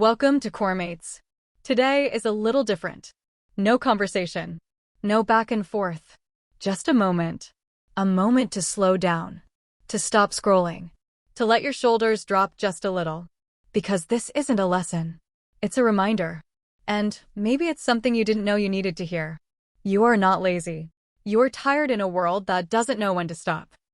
Welcome to Coremates. Today is a little different. No conversation. No back and forth. Just a moment. A moment to slow down. To stop scrolling. To let your shoulders drop just a little. Because this isn't a lesson. It's a reminder. And maybe it's something you didn't know you needed to hear. You are not lazy. You are tired in a world that doesn't know when to stop.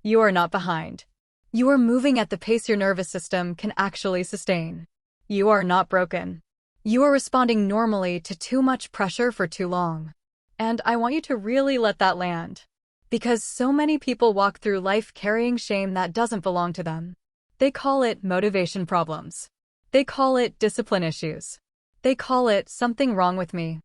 You are not behind. You are moving at the pace your nervous system can actually sustain. You are not broken. You are responding normally to too much pressure for too long. And I want you to really let that land. Because so many people walk through life carrying shame that doesn't belong to them. They call it motivation problems. They call it discipline issues. They call it something wrong with me.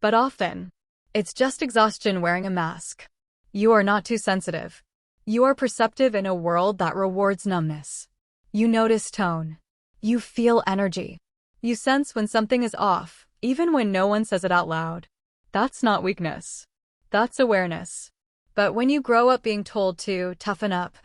But often, it's just exhaustion wearing a mask. You are not too sensitive. You are perceptive in a world that rewards numbness. You notice tone. You feel energy. You sense when something is off, even when no one says it out loud. That's not weakness. That's awareness. But when you grow up being told to toughen up,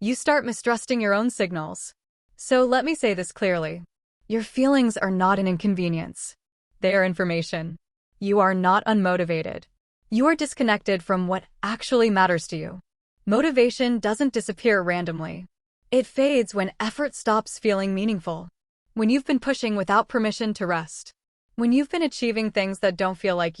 you start mistrusting your own signals. So let me say this clearly. Your feelings are not an inconvenience. They are information. You are not unmotivated. You are disconnected from what actually matters to you. Motivation doesn't disappear randomly. It fades when effort stops feeling meaningful. When you've been pushing without permission to rest. When you've been achieving things that don't feel like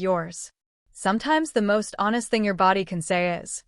yours. Sometimes the most honest thing your body can say is,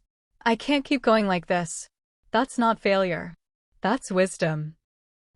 I can't keep going like this. That's not failure. That's wisdom.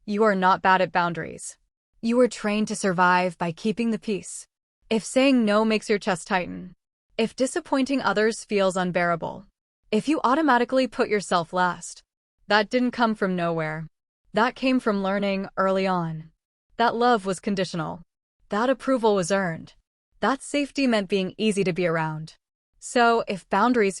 You are not bad at boundaries. You were trained to survive by keeping the peace. If saying no makes your chest tighten. If disappointing others feels unbearable. If you automatically put yourself last. That didn't come from nowhere. That came from learning early on. That love was conditional. That approval was earned. That safety meant being easy to be around. So, if boundaries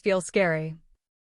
feel scary,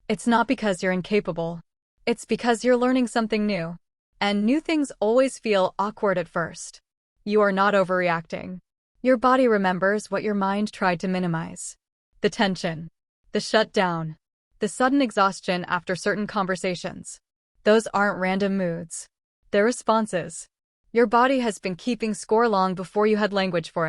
it's not because you're incapable. It's because you're learning something new. And new things always feel awkward at first. You are not overreacting. Your body remembers what your mind tried to minimize. The tension. The shutdown. The sudden exhaustion after certain conversations. Those aren't random moods. They're responses. Your body has been keeping score long before you had language for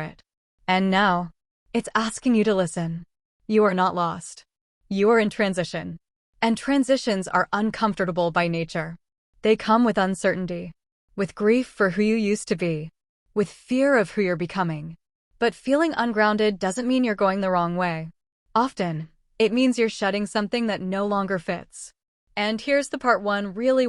it. And now, it's asking you to listen. You are not lost. You are in transition. And transitions are uncomfortable by nature. They come with uncertainty. With grief for who you used to be. With fear of who you're becoming. But feeling ungrounded doesn't mean you're going the wrong way. Often, it means you're shedding something that no longer fits. And here's the part one really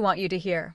want you to hear.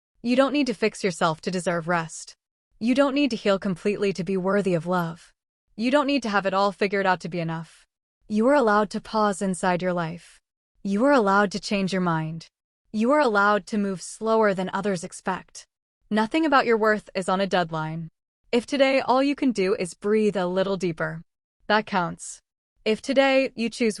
You don't need to fix yourself to deserve rest. You don't need to heal completely to be worthy of love. You don't need to have it all figured out to be enough. You are allowed to pause inside your life. You are allowed to change your mind. You are allowed to move slower than others expect. Nothing about your worth is on a deadline. If today all you can do is breathe a little deeper, that counts. If today you choose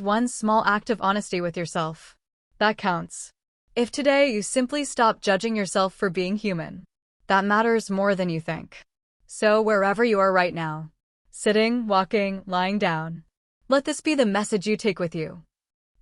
one small act of honesty with yourself, that counts. If today you simply stop judging yourself for being human, that matters more than you think. So wherever you are right now, sitting, walking, lying down, let this be the message you take with you.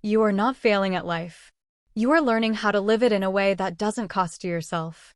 You are not failing at life. You are learning how to live it in a way that doesn't cost you yourself.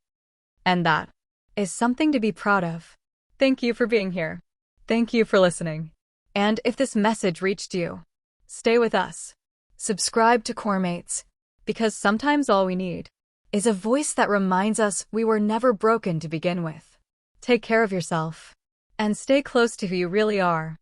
And that is something to be proud of. Thank you for being here. Thank you for listening. And if this message reached you, stay with us. Subscribe to Coremates, because sometimes all we need is a voice that reminds us we were never broken to begin with. Take care of yourself, and stay close to who you really are.